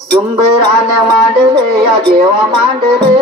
सुंदरान मांडले या देवा मांडले,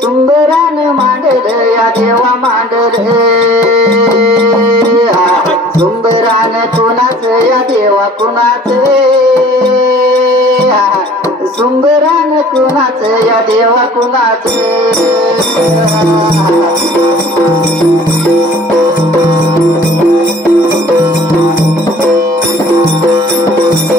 सुंदरान मांडले या देवा मांडले, सुंदरान कुणाच या देवा कुणाच, सुंदरान कुणाच या देवा कुणाच.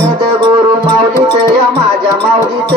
सद्गुरु माऊलीच या माझ्या माऊलीच,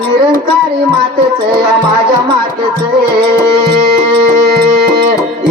निरंकारी मातेच या माझ्या मातेच,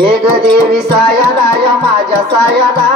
एक देवी सायाला या माझ्या सायाला,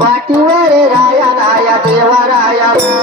पाठीवर रायाला या देवा रायाला.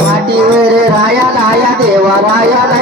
पाठीवर रायाला या देवा रायाला,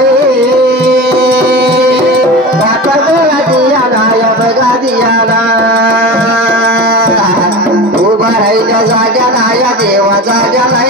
बघा दियाला या बघा दियाला, उभा राहिल्या जाग्याला या देवा जाग्याला,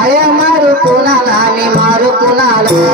आया मारू कुणाला आणि मारू कुणाला.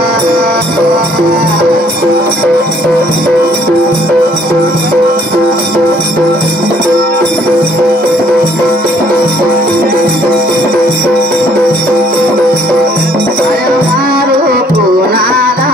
मारू कुणाला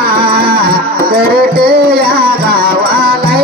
करत या गावाला,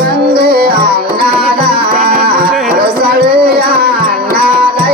रंग अन्नाला रसाळ या अन्नाला,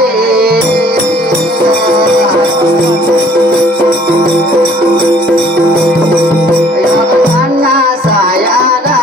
अन्ना सायाला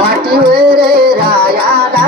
पाठीवर रायाला,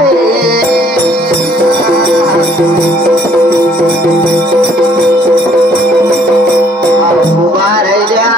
उभा राहिल्या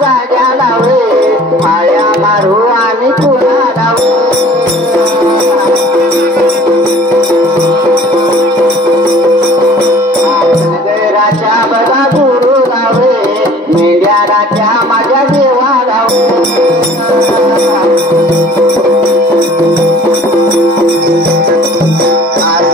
जाग्याला माया मारू आम्ही कुणाला. नगराच्या बघा गुरु गावे, मेंढ्याराच्या माझ्या देवाला,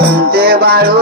संते बाळू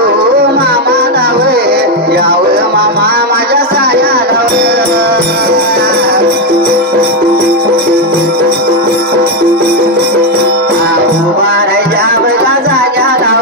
मामा लावे, याव मामा माझ्या सायाला. उभा राहिल्या बघा जाग्याला,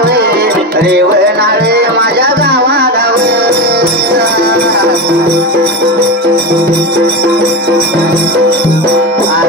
रेवणाळे माझ्या गावाला,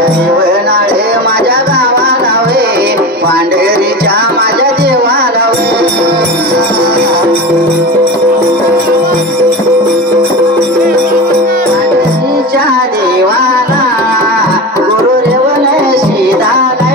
रेवणाळे माझ्या गावाला, पांढरीच्या माझ्या देवाला. पांढरीच्या देवाला गुरुरेवन शिदाला,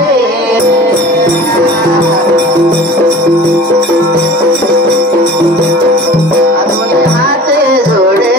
अजून हात जोडले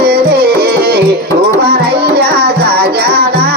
उभा राहिल्या जाग्याला,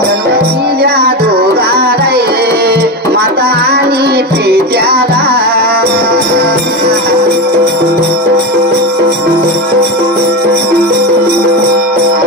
गणपतीच्या दोघाला माता आणि पित्याला,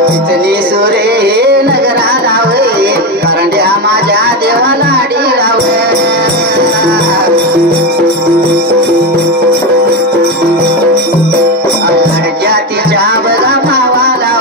तिथली सुरे नगराला, करंड्या माझ्या देवाला डिराव. जातीच्या बघा भावाला,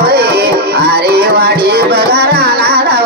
आरे वाडी बघा राणाला,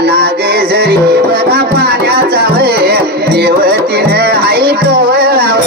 नागे जरी बघा पाण्याचा वय देवतीने आई कवळाव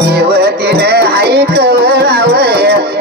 देवतीने आई कवळाव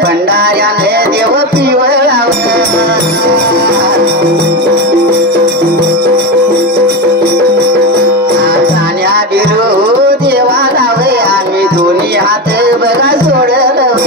भंडाऱ्याने देव पिवळाव जाण्या बिरू देवाला वय आम्ही दोन्ही हात बघा सोडलं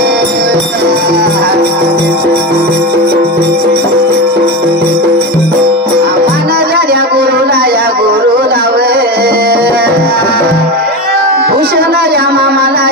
भूषण या मामाला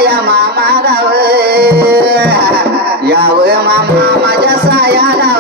याव मामा माझ्या सायाला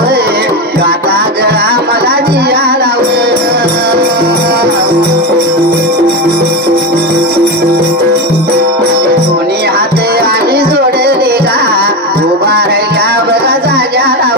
गाता गळा मला जियाला दोन्ही हात आम्ही जोडले का उभा राहिल्या बघा जाग्याला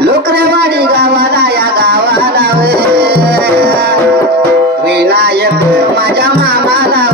लोकरेवाडी गावाला या गावाला विनायक माझ्या मामाला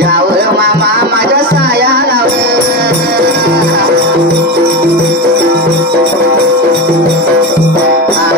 याव मामा माझ्या सायाला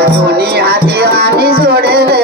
दोन्ही हाती आम्ही जोडले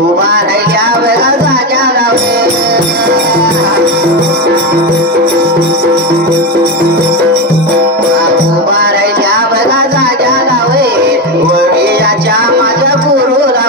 उभा राहिल्या वेगळा जाग्याला उभा राहिल्या बघा जाग्याला वडियाच्या माझ्या गुरुला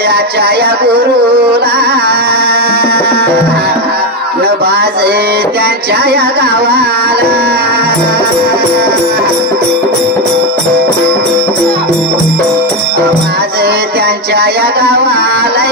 याच्या या गुरुला न बाजे त्यांच्या या गावाला माझे त्यांच्या या गावाला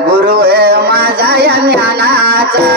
गुरु माझा या ज्ञानाचा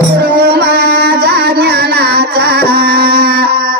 गुरु माझा ज्ञानाचा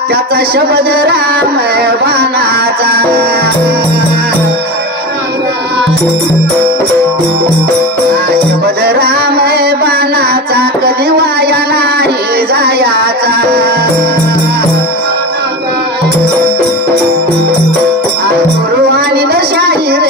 त्याचा शब्द राम बाणाचा शब्द राम बाणाचा कधी वाया नाही जायाचा गुरु आणि शाहीर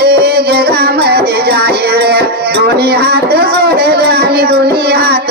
जगामध्ये जाहीर दोन्ही हात जोडले आणि दोन्ही हात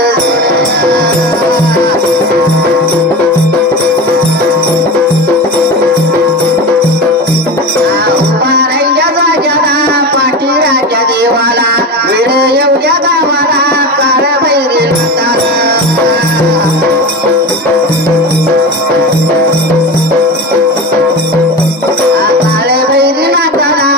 उभा राहिल्या जाग्याला पाठी राजा देवाला वेळ एवढ्या गावाला काळ भैरी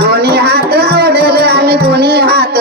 दोन्ही हात जोडले आणि दोन्ही हात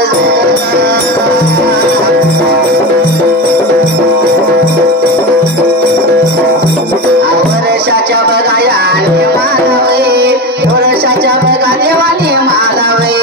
वर्षाच्या बघाया आणि मालावे वर्षाच्या बघा देवाने मालावे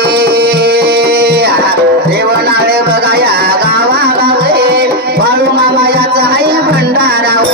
देवनाळे बघाया गावाला बाळू मामा याचा आई भंडाराव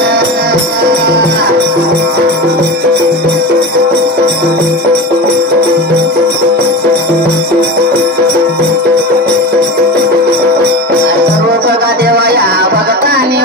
सर्व बघा देवाया भगतानी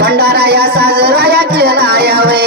भंडारा या साजराया केला यावे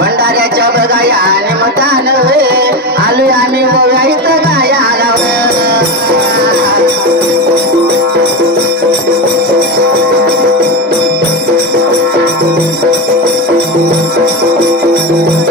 भंडाऱ्याच्या बघाया निमतान आलोय आम्ही गोव्या इथं गायाला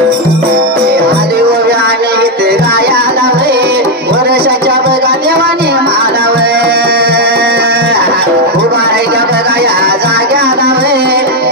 आली गोव्या आम्ही इथे गायाला वर्षाच्या बघा देवाने मालाव उभा राहिल्या बघा या जाग्याला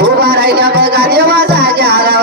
उभा राहिल्या बघा देवा जाग्याला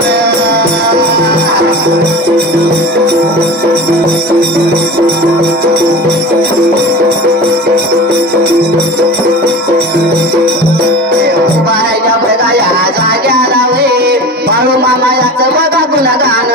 उभा राहिल्या बघा या जाग्याला बाळू मामा याचं बघा गुणगान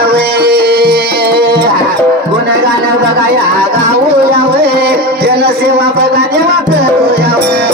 गुणगान बघा या गाऊ यावे जनसेवा बघा देवा करू यावे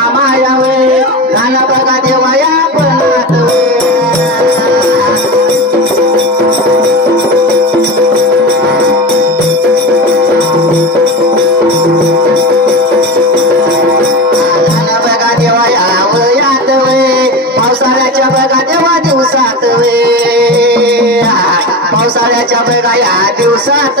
पावसाळ्याच्या बघा या दिवसात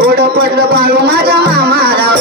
गोड पडलं बाळू माझ्या मामाला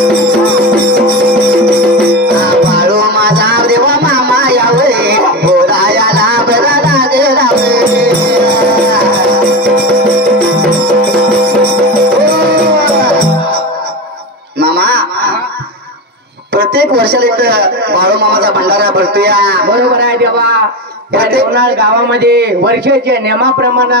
प्रत्येक वर्षाला इथं बाळू मामाचा भंडारा भरतोय. बरोबर आहे देवा. त्या देवनाळ गावामध्ये वर्षाच्या नियमाप्रमाणे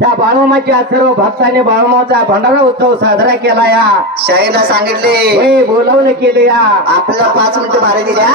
त्या बाळूमाच्या सर्व भक्तांनी बाळूमाचा भंडारा उत्सव साजरा केला. या शाहीला सांगितले बोलावलं केले. या आपल्याला 5 मिनिटं भाडे दिल्या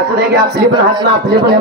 असू दे की आपली पण हात ना आपली पण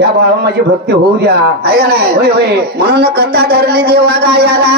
या बाळूमाची भक्ती होऊ द्या. आहे का नाही. होय होय. म्हणून कथा धरली देवा गायाला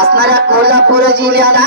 असणाऱ्या कोल्हापूर जिल्ह्याला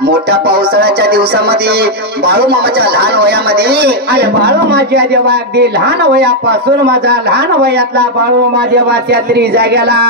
मोठ्या पावसाळ्याच्या दिवसामध्ये बाळू मामाच्या लहान वयामध्ये आणि बाळू माझ्या देवा अगदी लहान वयापासून माझा लहान वयातला बाळू माझ्या त्या तरी जाग्याला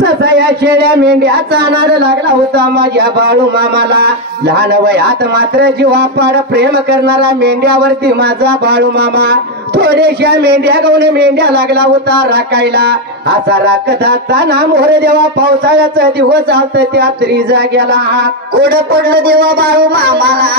जसा या शेळ्या मेंढ्याचा नाद लागला होता माझ्या बाळू मामाला. लहान वयात मात्र जीवापाड प्रेम करणारा मेंढ्यावरती माझा बाळू मामा थोड्याशा मेंढ्या गाऊन मेंढ्या लागला होता राखायला. असा राखत असताना मोहरे देवा पावसाळ्याचा दिवस आलत त्या तरी जाग्याला कोड पडलं देवा बाळू मामाला.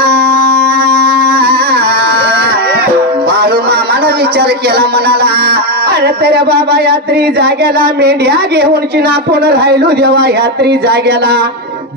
बाळू मामानं विचार केला म्हणाला अरे तरी बाबा यात्री जाग्याला मेंढ्या घेऊन चिनापून राहिलो देवा यात्री जाग्याला.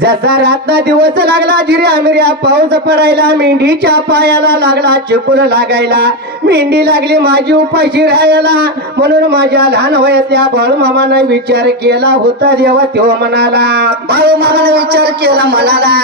जसा रातना दिवस लागला जिऱ्या मिऱ्या पाऊस पडायला मेंढीच्या पायाला लागला चिकूल लागायला. मेंढी लागली माझी उपाशी राहायला. म्हणून माझ्या लहान वयातल्या बाळू मामाने विचार केला होता देवा तेव्हा म्हणाला. बाळू मामाने विचार केला म्हणाला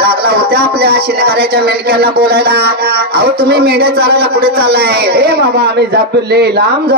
लागला होत्या आपल्या शिनगाऱ्याच्या मेंढक्यांना बोलायला अहो तुम्ही मेंढ्या चालायला कुठे चाललाय. हे बाबा आम्ही जातोय लांब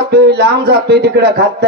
जातोय तिकडे खात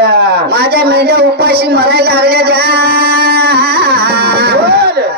माझ्या मेंढ्या उपाशी मरायला लागल्या द्या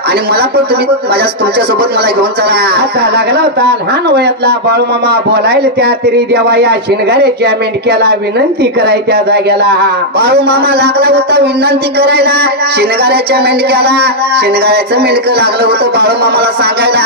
आणि मला पण तुम्ही तुमच्या सोबत मला घेऊन चला. असा लागला होता लहान वयातला बाळू मामा बोलायला त्या तरी देवा या शिनगाऱ्याच्या मेंढक्याला विनंती कराय त्या जाग्याला. बाळू मामा लागला होता विनंती करायला शिनगाऱ्याच्या मेंढक्याला. शिनगाऱ्याचं मेंढकं लागलं होतं बाळू मामाला सांगायला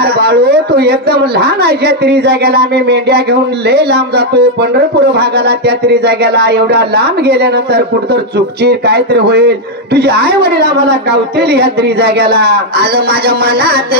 अरे बाळू तू एकदम लहान आहे तरी जाग्याला आम्ही मेंढ्या घेऊन लय लांब जातोय पंढरपूर भागाला. त्या तरी जाग्याला एवढा लांब गेल्यानंतर कुठतर चुकची काहीतरी होईल. तुझे आई वडील आम्हाला गावतील या तरी जाग्याला. आलं माझ्या मनात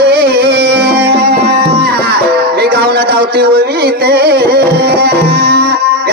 मी गावना धावते ओवीते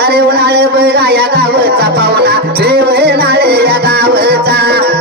अरे उन्हाळे बघा या गावचा पाहुणा रे नाळे या गावचा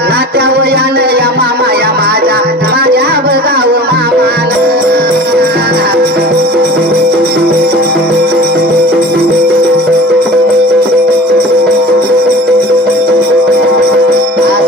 नात्या वयान या मामा या माझ्या बघाव मामान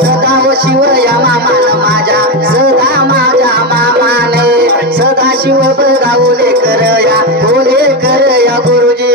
सदा शिव या मामान माझ्या सदा माझ्या मामाने सदा शिव बघावले कर या गुरुजी.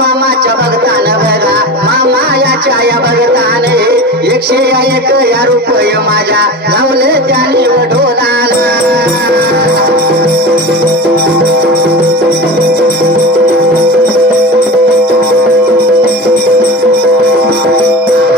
मामाच्या भगतान बघा मामा याच्या या भगताने 101 या रुपये माझ्या लावले त्याने ढोलाला.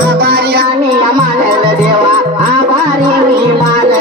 आभारी आम्ही मानल देवा आभारी मी मानल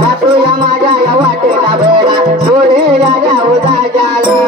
जातो या माझ्या या वाटेला बघा सोडे राजा होता जाला.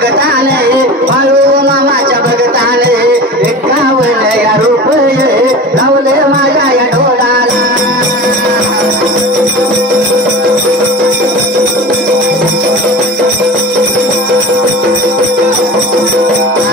भगताने बाळू मामाच्या भगताने 51 रुपये लावले माझ्या या ढोलाला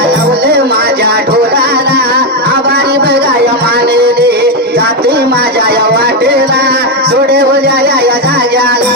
लावले माझ्या ढोलाला आभारी बघाय मानले जाते माझ्या या वाटेला सोडे उद्या या जाग्याला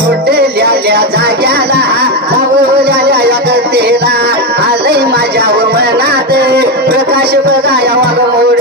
सोडलेल्या जाग्याला लावलेल्या या गतीला आलंय माझ्या मनात प्रकाश बघाया वाघमोड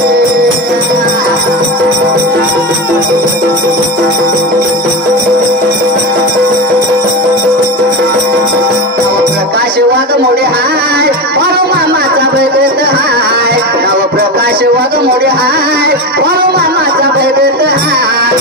प्रकाश वाघमोडे हाय बाळू मामाचा भगत हाय नव प्रकाश वाघमोडे हाय बाळू मामाचा भगत हाय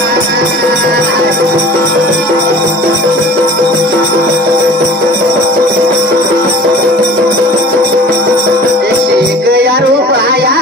101 रुपया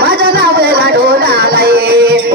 माझ्या नावाला ढोलाला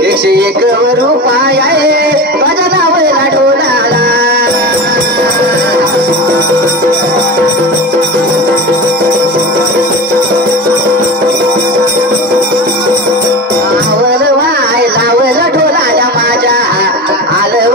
101 रुपया माझ्या नावाला ढोलाला लावलं ढोलाला माझ्या आलं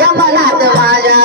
या मनात माझ्या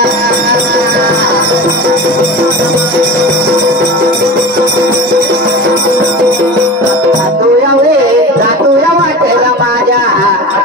जातो या वाटेला माझ्या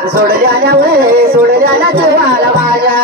सोडल्याला जेवाला माझ्या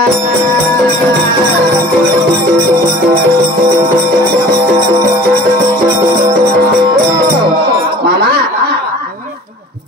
मामा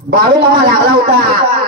बाळू मामा लागला होता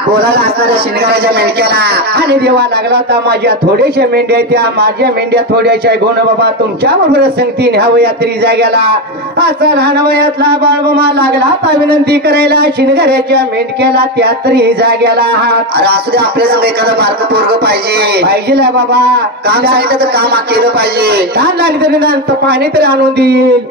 बोलायला असणाऱ्या शिनगाराच्या मेंढक्याला आणि देवा लागला होता माझ्या थोड्याशा मेंढ्या त्या माझ्या मेंढ्या थोड्याशा घेऊन बाबा तुमच्या बरोबर संगती न्यावं यात्री जाग्याला असा लहान वयातला बाळमामा लागला होता विनंती करायला शिनगाऱ्याच्या मेंढक्याला त्यात्री जाग्याला हात अरे असू दे आपल्या संग एखादं बारकं पोरग पाहिजे बाबा काम सांगितलं तर काम केलं पाहिजे काम लागली तरी निदान पाणी तरी आणून देईल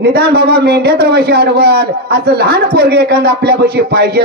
निदान बाबा मेंढ्या तर वशी अडवल असं लहान पोरगे एखादा आपल्यापाशी पाहिजे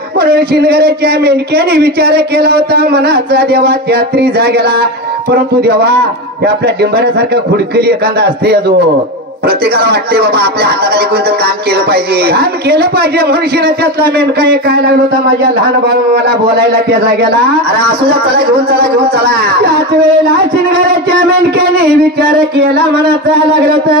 म्हणून शिनगाऱ्याच्या मेंढक्याने विचार केला होता मनाचा देवा त्यात्री जाग्याला परंतु देवा हे आपल्या डिंबाऱ्यासारखा खुडकली एखादा असते जो प्रत्येकाला वाटते बाबा आपल्या हाताखाली कोणतं काम केलं पाहिजे म्हणून त्यातला मेंढका काय लागलो होता माझ्या लहान बाळाला बोलायला त्या जाग्याला अरे असू द्या चला घेऊन चला त्याच वेळेला शिनगाऱ्याच्या मेंढक्याने विचार केला मनाचा लागला होता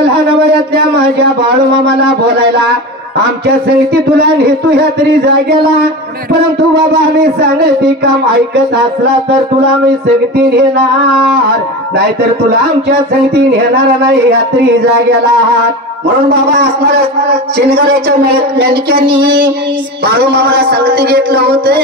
लहान वयातल्या माझ्या बाळूमामाला बोलायला आमच्या संगती तुला नेतो ह्या तरी जाग्याला परंतु बाबा आम्ही सांगते काम ऐकत असला तर तुला मी संगती नेणार नाहीतर तुला आमच्या संगती नेणार नाही ह्या तरी जाग्याला म्हणून बाबा असणाऱ्या शिनगाऱ्याच्या मेंढक्यांनी बाळू मामाला संगती घेतलं होते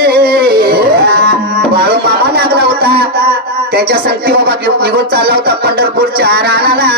बाळू मामा लागला होता त्यांच्या संगती बाबा निघून चालला होता पंढरपूरच्या रानाला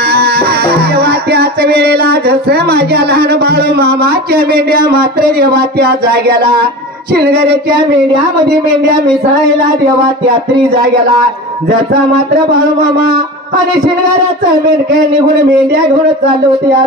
तेव्हा त्याच वेळेला जसं माझ्या लहान बाळू मामाच्या मेंढ्या मात्र देवा त्या जाग्याला शिनगाऱ्याच्या मेंढ्यामध्ये मेंढ्या मिसळायला देवा त्यात्री जाग्याला जसा मात्र बाळू मामा आणि शिनगाऱ्याचा मेंढक्या निघून मेंढ्या घेऊन चालले होते या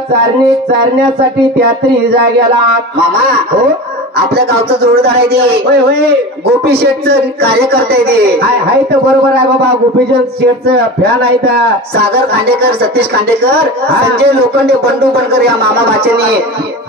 चारण्यासाठी त्यात्री जाग्याला मामा हो आपल्या गावचं जोडदार आहे ते होय गोपी शेठचं कार्यकर्ता आहे ते हाय तर बरोबर आहे बाबा गोपीचंद शेठचं फॅन आहे तर सागर खांडेकर सतीश खांडेकर संजय लोखंडे बंडू बनकर या मामा बाचेने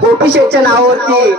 गोपी शेठच्या नावावरती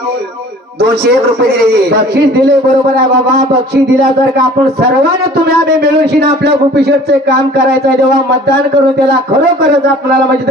201 रुपये दिले बक्षीस दिले बरोबर आहे बाबा बक्षीस दिला तर का आपण सर्वांनी तुम्ही आम्ही मिळून आपल्या गोपीशेठचे काम करायचं आहे तेव्हा मतदान करून त्याला खरोखरच आपल्याला म्हणजे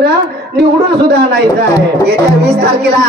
निवडून सुद्धा आणायचं आहे येत्या 20 तारखेला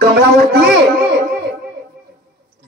कमळावरती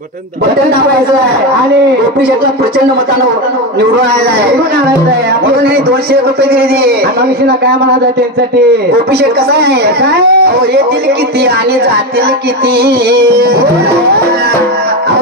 बटन दाबायचं आहे आणि गोपीशेठला प्रचंड मतानं निवडून आणायचं आहे म्हणून 200 रुपये दिले मनुष्याला काय म्हणायचं त्यांच्यासाठी गोपीशेठ कसा आहे काय येतील किती आणि जातील किती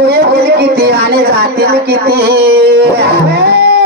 येतील किती आणि जातील किती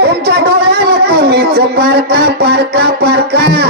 तुमच्या डोळ्याला तुम्हीच पारका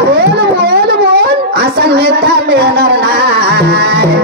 बोल असा नेता मिळणार नाही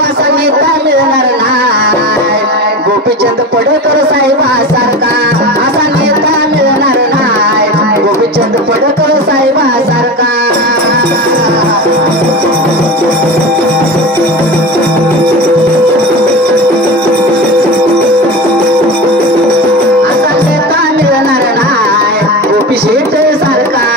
असा नेता मिळणार नाही गोपीचंद पडकर साहेबासारखा असा नेता मिळणार नाही गोपीचंद पडकर साहेबासारखा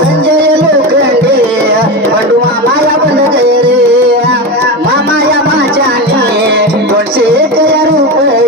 संजय लोखंडे बंडू मामाया बंड रे मामाया माझ्याने 201 रुपये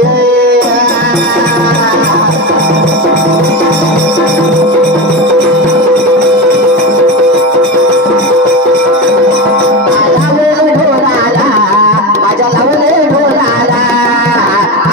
माझ्या लावले ढोलाला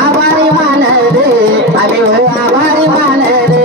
आभारी मान रे आम्ही हो आभारी मान रे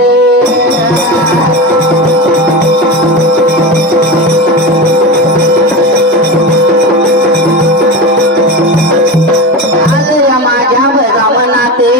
माझ्या बगामनाते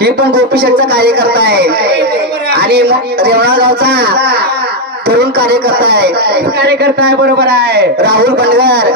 ही पण गोपीशेठचा कार्यकर्ता आहे आणि रेवणा गावचा तरुण कार्यकर्ता आहे कार्यकर्ता आहे बरोबर आहे राहुल बंडगर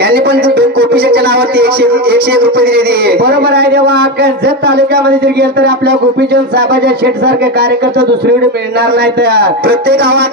यांनी पण गोपीशेठच्या नावावरती 101 रुपये दिले बरोबर आहे देवा जत तालुक्यामध्ये जर गेल तर आपल्या गोपीचंद साहेबाच्या शेठ सारखे कार्यकर्ते दुसरीकडे मिळणार नाहीत प्रत्येक गावात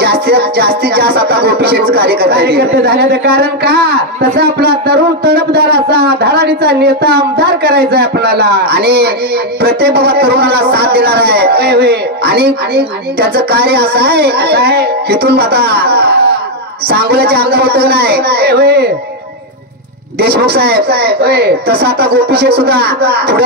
जास्तीत जास्त आता गोपीशेठचे कार्यकर्ते झाले कारण का तसा आपला तरुण तडफदार असा धडाडीचा नेता आमदार करायचा आहे आपल्याला आणि प्रत्येक बाबा तरुणाला साथ देणार आहे आणि त्याचं कार्य असं आहे इथून आता सांगोल्याचे आमदार होते नाही देशमुख साहेब तसं आता गोपीशेठ सुद्धा पुढे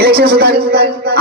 इलेक्शन सुद्धा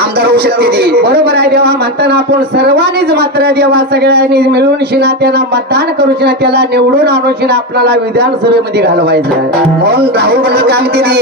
आमदार होऊ शकते ती बरोबर आहे देवा म्हणताना आपण सर्वांनीच मात्र देवा सगळ्यांनी मिळून शिना त्यांना मतदान करू शिना त्याला निवडून आणून शिना आपल्याला विधानसभेमध्ये घालवायचं म्हणून राहुल बंडगर काय म्हणते ती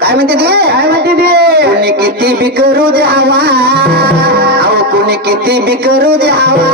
काय म्हणते ती कुणी किती बी करू द्यावा अहो कुणी किती बी करू द्यावा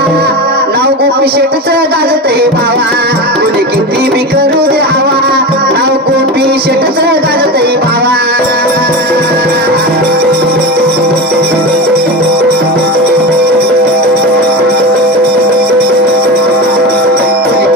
नाव गोपीशेठच गाजतय बावा कुणी किती बी करू द्यावा नाव गोपीशेठच गाजतय बावा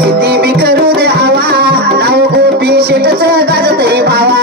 किती बी करू द्यावा नाव गोपीशेठच गाजतय बावा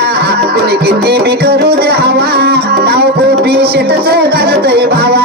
कुणी किती बी करू द्यावा नाव गोपीशेठच गाजतय भावा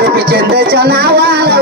गोपीचंदच्या नावाला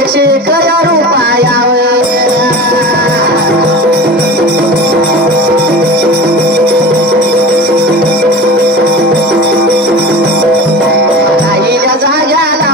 101 रुपयावर राहिल्या जाग्याला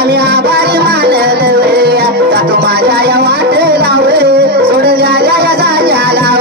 आम्ही आभारी मानल जातो माझ्या या वाटेला सोडल्या या जाग्याला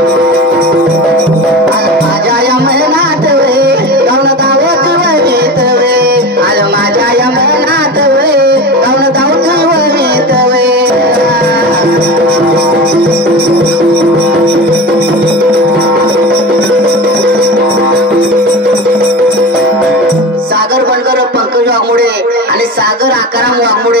सागर बंडगर पंकज वाघमोडे आणि सागर आकाराम वाघमोडे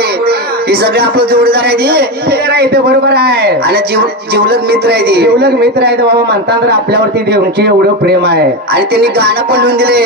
हे सगळे आपलं जोडीदार आहे ते बरोबर आहे आणि जीवलग मित्र आहे ते जीवलग मित्र आहे बाबा म्हणतात आपल्यावरती देऊनची एवढं प्रेम आहे आणि त्यांनी गाणं पण लिहून दिले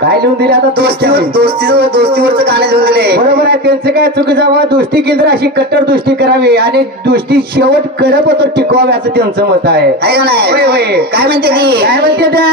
काय लिहून दिले आता दोस्तीवरचं गाणं लिहून दिले बरोबर आहे त्यांचं काय चुकी जावं दोस्ती केली तर अशी कट्टर दोस्ती करावी आणि दोस्ती शेवट कडप तर टिकवावी असं त्यांचं मत आहे का नाही काय म्हणते ती काय म्हणते त्या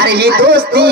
अरे ही दोस्ती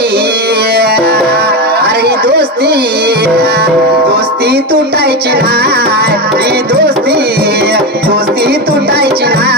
तुटायची नाही ही दोस्ती तुटायची नाही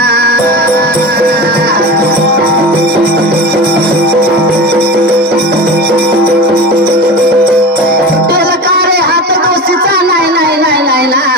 हात दोस्तीचा नाही नाही नाही नाही नाही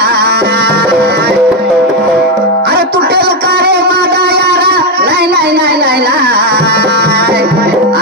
अरे तुटेल का रे माझा यारा नाही नाही नाही नाही नाही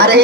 अरे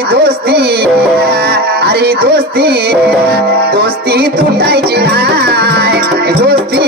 दोस्ती तुटायची नाही दोस्ती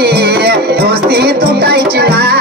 तुटायची नाही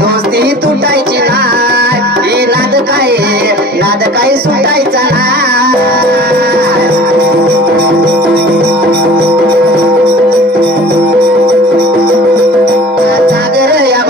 दोस्ती तुटायची नाही नाद काय सुटायचा सागर या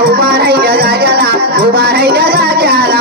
उभा राहिल्या जाग्याला उभा राहिल्या जाग्याला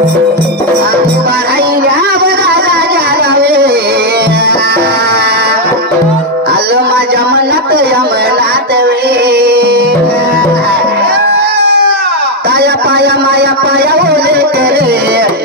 उभा राहिल्या बघा जाग्याला आलं माझ्या मनात या मनात ताया पाया माया पाया ओले करे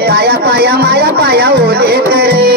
ताया पाया माया पाया ओले करे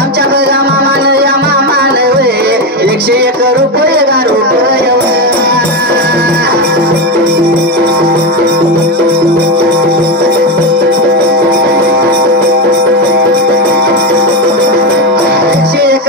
आमच्या बघा मामान या मामान 101 रुपये गा रुपये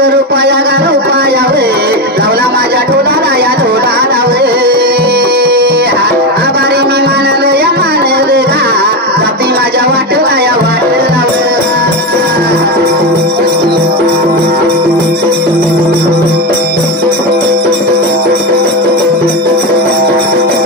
रुपया गा रुपया लावला माझ्या टोलाला या टोलाला आभारी मी मानलं या मानलं गा जाती माझ्या वाटला या वाटला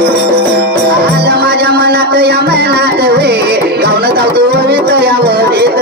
आलं माझ्या मनात या मनात गावनं धावतो ववीत या ववीत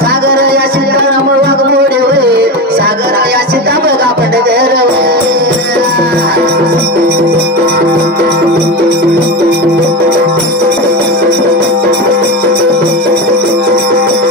सागर या सीताराम वाघमोडे सागर या सीता बघा पटकर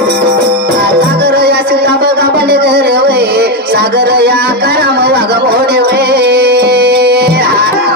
सागर या सीता बघा पटकर सागर या कराम वाघमोडे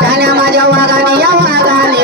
गाण्या माझ्या वाघाने या वाघाने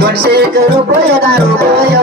201 रुपये गा रुपये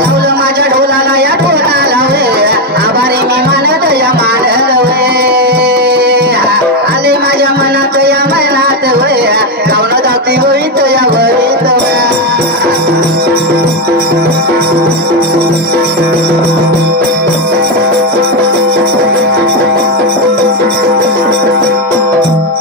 लावलं माझ्या ढोलाला या ढोलाला आभारी मी मानत या मानत आले माझ्या मनात या मनात गावनं धावती वळीत या वळीत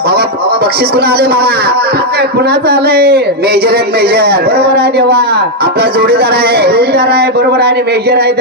बाबा बक्षीस कुणा आले मामा कुणाचं आलंय मेजर आहेत मेजर बरोबर आहे देवा आपला जोडीदार आहे जोडीदार आहे बरोबर आहे मेजर आहेत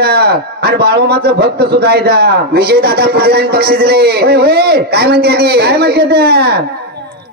आणि बाळूमाचं भक्त सुद्धा आहेत विजय दादा पुजाऱ्यांनी बक्षीस दिले होय होय काय म्हणते ती काय म्हणते ते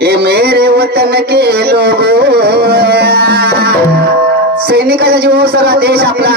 ए मेरे वतन के लोगो सैनिकाचा जीव सगळा देश आपला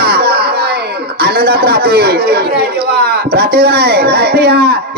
आनंदात राहते राहते का नाही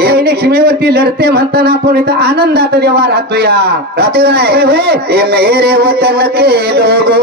सैनिक सीमेवरती लढते म्हणताना आपण इथं आनंदात देवा राहतो या राहते का नाही ए मेरे वतन के लोगो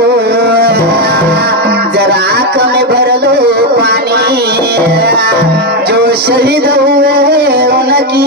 जरा आंख में भर लो पानी जो शहीद हुए उनकी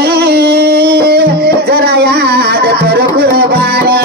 जरा याद करो कुर्बानी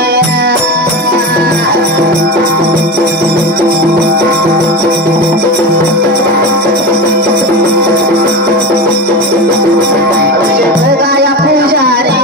गाया पुजारी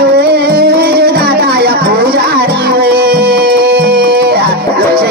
दादाया पुजारी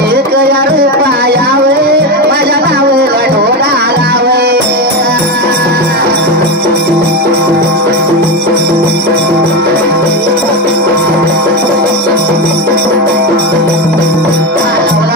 एक या रुपया माझ्या नावाला ढोलाला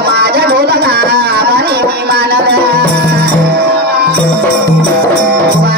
माझ्या ढोलाला आभारी मी मानला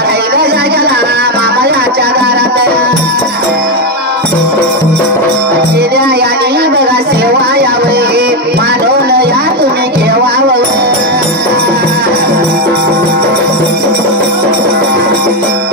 राहिलं जाग्याला मामाच्या दारात गेल्या याने बघा सेवा यावे मानवून या तुम्ही घेवावं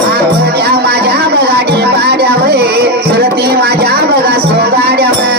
आपल्या माझ्या बघा ढेपाड्यावे सुरती माझ्या बघा सोगाड्यावे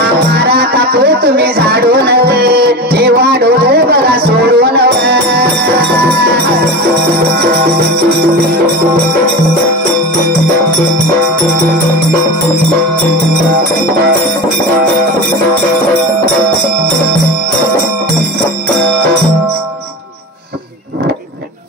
आम्हाला कापू तुम्ही झाडू नव्हे जेव्हा डोळे बघा सोडू नव्हे